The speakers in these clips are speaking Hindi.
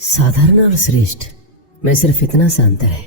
साधारण और श्रेष्ठ में सिर्फ इतना सा अंतर है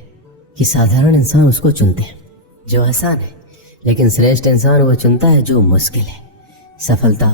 कि साधारण इंसान उसको चुनते हैं जो आसान है, लेकिन श्रेष्ठ इंसान वो चुनता है जो मुश्किल है। सफलता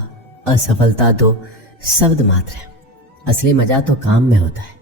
असफलता तो शब्द मात्र है, असली मजा तो काम में होता है,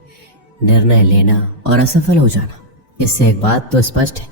निर्णय लेना और असफल हो जाना। इससे एक बात तो स्पष्ट है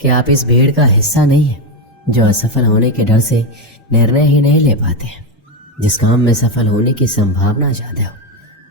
कि आप इस भीड़ का हिस्सा नहीं है जो असफल होने के डर से निर्णय ही नहीं ले पाते हैं। जिस काम में सफल होने की संभावना ज़्यादा हो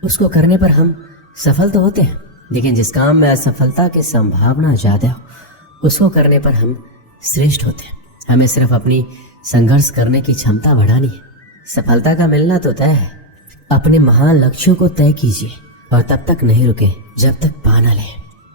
उसको करने पर हम सफल तो होते हैं, लेकिन जिस काम में असफलता की संभावना ज़्यादा हो उसको करने पर हम श्रेष्ठ होते हैं। हमें सिर्फ अपनी संघर्ष करने की क्षमता बढ़ानी है। सफलता का मिलना तो तय है। अपने महान लक्ष्यों को तय कीजिए और तब तक नहीं रुके जब तक पा ना लें।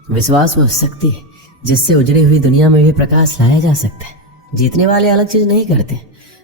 विश्वास वो शक्ति है जिससे उजड़ी हुई दुनिया में भी प्रकाश लाया जा सकता है। जीतने वाले अलग चीज नहीं करते,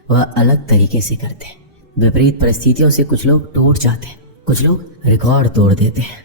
वह अलग तरीके से करते हैं। विपरीत परिस्थितियों से कुछ लोग टूट जाते हैं, कुछ लोग रिकॉर्ड तोड़ देते हैं।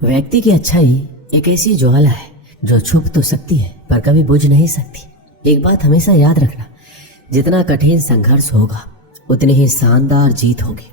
व्यक्ति की अच्छाई एक ऐसी ज्वाला है जो छुप तो सकती है पर कभी बुझ नहीं सकती। एक बात हमेशा याद रखना, जितना कठिन संघर्ष होगा उतनी ही शानदार जीत होगी।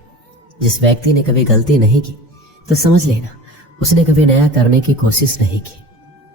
जिस व्यक्ति ने कभी गलती नहीं की तो समझ लेना उसने कभी नया करने की कोशिश नहीं की।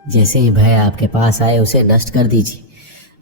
जैसे ही भय आपके पास आए उसे नष्ट कर दीजिए।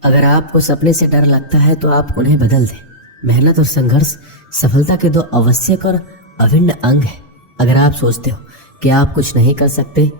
अगर आपको सपने से डर लगता है तो आप उन्हें बदल दें। मेहनत और संघर्ष सफलता के दो आवश्यक और अभिन्न अंग हैं। अगर आप सोचते हो कि आप कुछ नहीं कर सकते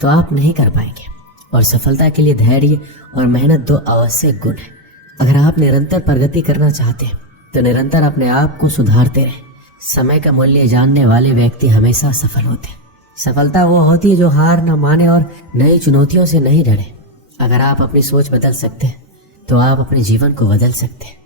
तो आप नहीं कर पाएंगे, और सफलता के लिए धैर्य और मेहनत दो आवश्यक गुण हैं। अगर आप निरंतर प्रगति करना चाहते हैं तो निरंतर अपने आप को सुधारते रहें। समय का मूल्य जानने वाले व्यक्ति हमेशा सफल होते हैं। सफलता वो होती है जो हार न माने और नई चुनौतियों से नहीं डरे। अगर आप अपनी सोच बदल सकते हैं तो आप अपने जीवन को बदल सकते हैं।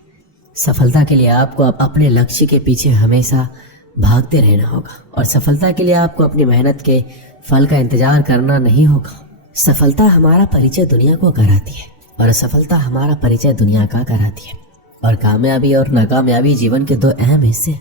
सफलता के लिए आपको अपने लक्ष्य के पीछे हमेशा भागते रहना होगा, और सफलता के लिए आपको अपनी मेहनत के फल का इंतजार करना नहीं होगा। सफलता हमारा परिचय दुनिया को कराती है और असफलता हमारा परिचय दुनिया का कराती है। और कामयाबी और नाकामयाबी जीवन के दो अहम हिस्से,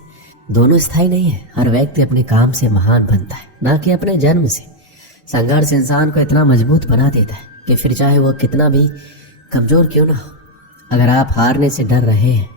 दोनों स्थायी नहीं है। हर व्यक्ति अपने काम से महान बनता है, ना कि अपने जन्म से। संघर्ष इंसान को इतना मजबूत बना देता है कि फिर चाहे वो कितना भी कमजोर क्यों ना हो। अगर आप हारने से डर रहे हैं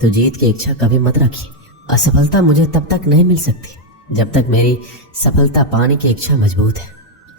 तो जीत की इच्छा कभी मत रखिए। असफलता मुझे तब तक नहीं मिल सकती जब तक मेरी सफलता पाने की इच्छा मजबूत है।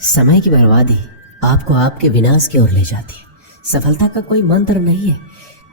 समय की बर्बादी आपको आपके विनाश की ओर ले जाती है। सफलता का कोई मंत्र नहीं है,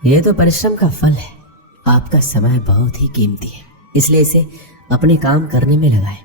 यह तो परिश्रम का फल है। आपका समय बहुत ही कीमती है, इसलिए इसे अपने काम करने में लगाएं,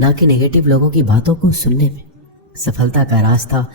ना कि नेगेटिव लोगों की बातों को सुनने में। सफलता का रास्ता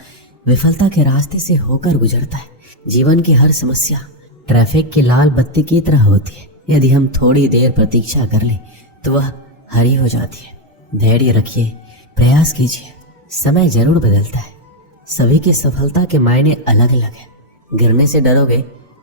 विफलता के रास्ते से होकर गुजरता है। जीवन की हर समस्या ट्रैफिक की लाल बत्ती की तरह होती है। यदि हम थोड़ी देर प्रतीक्षा कर लें तो वह हरी हो जाती है। धैर्य रखिए, प्रयास कीजिए, समय जरूर बदलता है। सभी की सफलता के मायने अलग अलग हैं। गिरने से डरोगे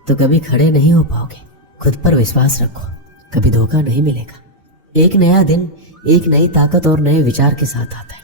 तो कभी खड़े नहीं हो पाओगे। खुद पर विश्वास रखो, कभी धोखा नहीं मिलेगा। एक नया दिन एक नई ताकत और नए विचार के साथ आता है।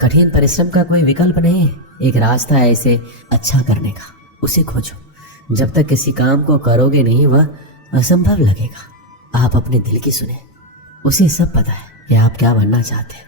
कठिन परिश्रम का कोई विकल्प नहीं है, एक रास्ता है इसे अच्छा करने का, उसे खोजो। जब तक किसी काम को करोगे नहीं वह असंभव लगेगा। आप अपने दिल की सुने, उसे सब पता है कि आप क्या बनना चाहते हैं।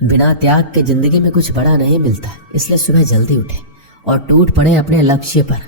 बिना त्याग के जिंदगी में कुछ बड़ा नहीं मिलता, इसलिए सुबह जल्दी उठे और टूट पड़े अपने लक्ष्य पर।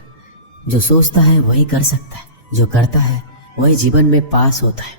जो सोचता है वही कर सकता है, जो करता है वही जीवन में पास होता है।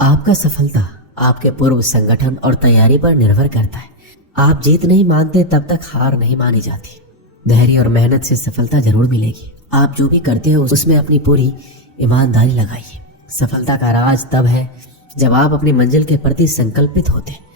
आपका सफलता आपके पूर्व संगठन और तैयारी पर निर्भर करता है। आप जीत नहीं मानते तब तक हार नहीं मानी जाती। धैर्य और मेहनत से सफलता जरूर मिलेगी। आप जो भी करते हो उसमें अपनी पूरी ईमानदारी लगाइए। सफलता का राज तब है जब आप अपनी मंजिल के प्रति संकल्पित होते हैं।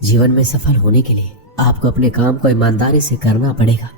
जीवन में सफल होने के लिए आपको अपने काम को ईमानदारी से करना पड़ेगा।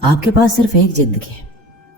आपके पास सिर्फ एक जिंदगी है,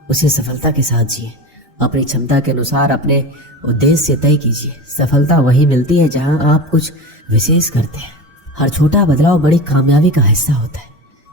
उसे सफलता के साथ जिए। अपनी क्षमता के अनुसार अपने उद्देश्य तय कीजिए। सफलता वही मिलती है जहां आप कुछ विशेष करते हैं। हर छोटा बदलाव बड़ी कामयाबी का हिस्सा होता है।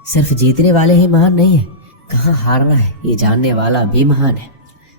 सिर्फ जीतने वाले ही महान नहीं है, कहाँ हारना है ये जानने वाला भी महान है।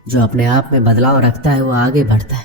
जो अपने आप में बदलाव रखता है वो आगे बढ़ता है।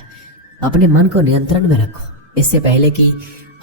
अपने मन को नियंत्रण में रखो, इससे पहले कि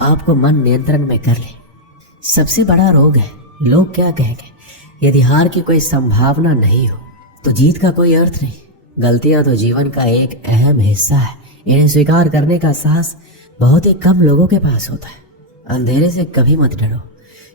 आपको मन नियंत्रण में कर ले। सबसे बड़ा रोग है लोग क्या कहेंगे। यदि हार की कोई संभावना नहीं हो तो जीत का कोई अर्थ नहीं। गलतियां तो जीवन का एक अहम हिस्सा है, इन्हें स्वीकार करने का साहस बहुत ही कम लोगों के पास होता है। अंधेरे से कभी मत डरो,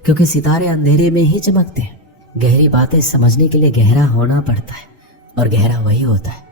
क्योंकि सितारे अंधेरे में ही चमकते हैं। गहरी बातें समझने के लिए गहरा होना पड़ता है, और गहरा वही होता है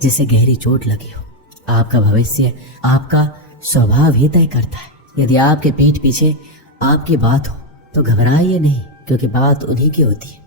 जिसे गहरी चोट लगी हो। आपका भविष्य आपका स्वभाव ही तय करता है। यदि आपके पीठ पीछे आपकी बात हो तो घबराइए नहीं, क्योंकि बात उन्हीं की होती है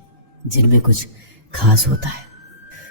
जिनमें कुछ खास होता है।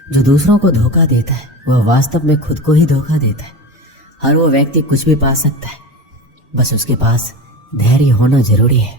जो दूसरों को धोखा देता है वह वास्तव में खुद को ही धोखा देता है। हर वो व्यक्ति कुछ भी पा सकता है, बस उसके पास धैर्य होना जरूरी है।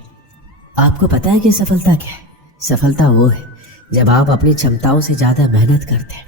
आपको पता है कि सफलता क्या है? सफलता वो है जब आप अपनी क्षमताओं से ज़्यादा मेहनत करते हैं।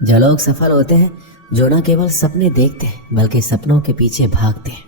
जो लोग सफल होते हैं जो न केवल सपने देखते हैं बल्कि सपनों के पीछे भागते हैं।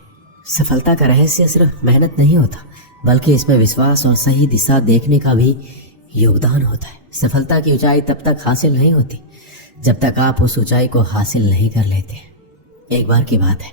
सफलता का रहस्य सिर्फ मेहनत नहीं होता, बल्कि इसमें विश्वास और सही दिशा देखने का भी योगदान होता है। सफलता की ऊंचाई तब तक हासिल नहीं होती जब तक आप उस ऊंचाई को हासिल नहीं कर लेते। एक बार की बात है,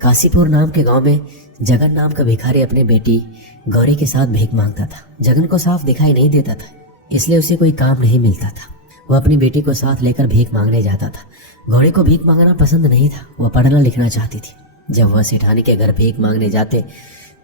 काशीपुर नाम के गांव में जगन नाम का भिखारी अपनी बेटी गौरी के साथ भीख मांगता था। जगन को साफ दिखाई नहीं देता था, इसलिए उसे कोई काम नहीं मिलता था। वह अपनी बेटी को साथ लेकर भीख मांगने जाता था। गौरी को भीख मांगना पसंद नहीं था, वह पढ़ना लिखना चाहती थी। जब वह सेठानी के घर भीख मांगने जाते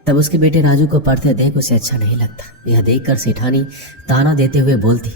तब उसके बेटे राजू को पढ़ते देख उसे अच्छा नहीं लगता। यह देखकर सेठानी ताना देते हुए बोलती,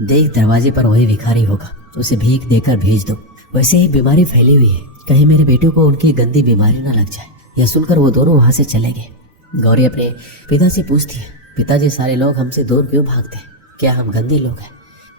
देख दरवाजे पर वही भिखारी होगा, उसे भीख देकर भेज दो। वैसे ही बीमारी फैली हुई है, कहीं मेरे बेटे को उनकी गंदी बीमारी न लग जाए। यह सुनकर वो दोनों वहां से चले गए। गौरी अपने पिता से पूछती है, पिताजी सारे लोग हमसे दूर क्यों भागते हैं? क्या हम गंदे लोग हैं?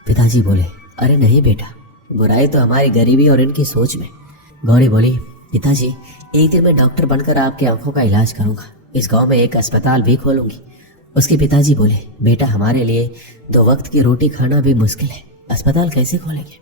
पिताजी बोले, अरे नहीं बेटा, बुराई तो हमारी गरीबी और इनकी सोच में। गौरी बोली, पिताजी एक दिन मैं डॉक्टर बनकर आपकी आंखों का इलाज करूंगा। इस गांव में एक अस्पताल भी खोलूंगी। उसके पिताजी बोले, बेटा हमारे लिए 2 वक्त की रोटी खाना भी मुश्किल है, अस्पताल कैसे खोलेंगे?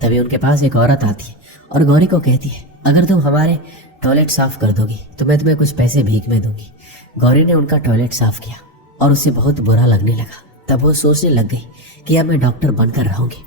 तभी उनके पास एक औरत आती है और गौरी को कहती है, अगर तुम हमारे टॉयलेट साफ कर दोगी तो मैं तुम्हें कुछ पैसे भीख में दूंगी। गौरी ने उनका टॉयलेट साफ किया और उसे बहुत बुरा लगने लगा। तब वो सोचने लग गई कि अब मैं डॉक्टर बनकर रहूंगी।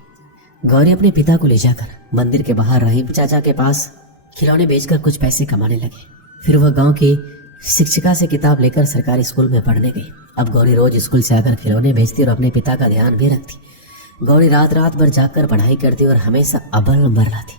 गौरी अपने पिता को ले जाकर मंदिर के बाहर रहीम चाचा के पास खिलौने बेचकर कुछ पैसे कमाने लगे। फिर वह गांव की शिक्षिका से किताब लेकर सरकारी स्कूल में पढ़ने गई। अब गौरी रोज स्कूल से आकर खिलौने बेचती और अपने पिता का ध्यान भी रखती। गौरी रात रात भर जागकर पढ़ाई करती और हमेशा अव्वल नंबर लाती।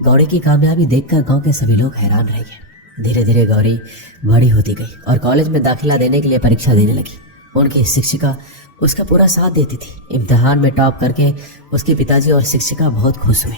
गौरी की कामयाबी देखकर गांव के सभी लोग हैरान रह गए। धीरे धीरे गौरी बड़ी होती गई और कॉलेज में दाखिला देने के लिए परीक्षा देने लगी। उनकी शिक्षिका उसका पूरा साथ देती थी। इम्तिहान में टॉप करके उसके पिताजी और शिक्षिका बहुत खुश हुए।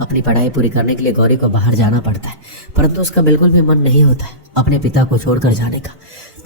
अपनी पढ़ाई पूरी करने के लिए गौरी को बाहर जाना पड़ता है, परंतु उसका बिल्कुल भी मन नहीं होता है अपने पिता को छोड़कर जाने का।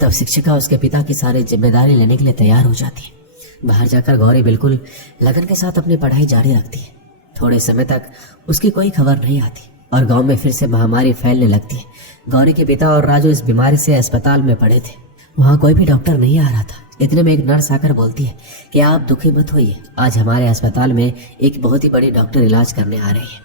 तब शिक्षिका उसके पिता की सारी जिम्मेदारी लेने के लिए तैयार हो जाती है। बाहर जाकर गौरी बिल्कुल लगन के साथ अपनी पढ़ाई जारी रखती है। थोड़े समय तक उसकी कोई खबर नहीं आती और गांव में फिर से महामारी फैलने लगती है। गौरी के पिता और राजू इस बीमारी से अस्पताल में पड़े थे। वहाँ कोई भी डॉक्टर नहीं आ रहा था। इतने में एक नर्स आकर बोलती है कि आप दुखी मत होइए, आज हमारे अस्पताल में एक बहुत ही बड़ी डॉक्टर इलाज करने आ रही है।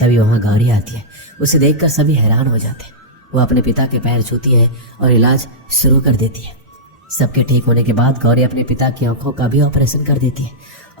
तभी वहाँ गौरी आती है। उसे देखकर सभी हैरान हो जाते हैं। वो अपने पिता के पैर छूती है और इलाज शुरू कर देती है। सबके ठीक होने के बाद गौरी अपने पिता की आंखों का भी ऑपरेशन कर देती है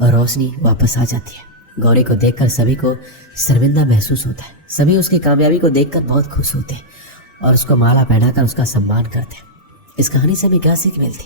और रोशनी वापस आ जाती है। गौरी को देखकर सभी को शर्मिंदा महसूस होता है। सभी उसकी कामयाबी को देखकर बहुत खुश होते हैं और उसको माला पहनाकर उसका सम्मान करते हैं। इस कहानी से हमें क्या सीख मिलती?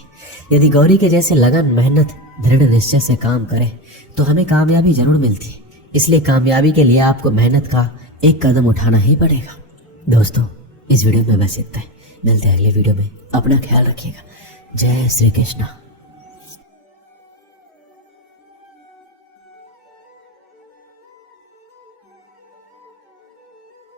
यदि गौरी के जैसे लगन, मेहनत, दृढ़ निश्चय से काम करें तो हमें कामयाबी जरूर मिलती है। इसलिए कामयाबी के लिए आपको मेहनत का एक कदम उठाना ही पड़ेगा। दोस्तों, इस वीडियो में बस इतना ही। मिलते हैं अगले वीडियो में। अपना ख्याल रखिएगा। जय श्री कृष्णा।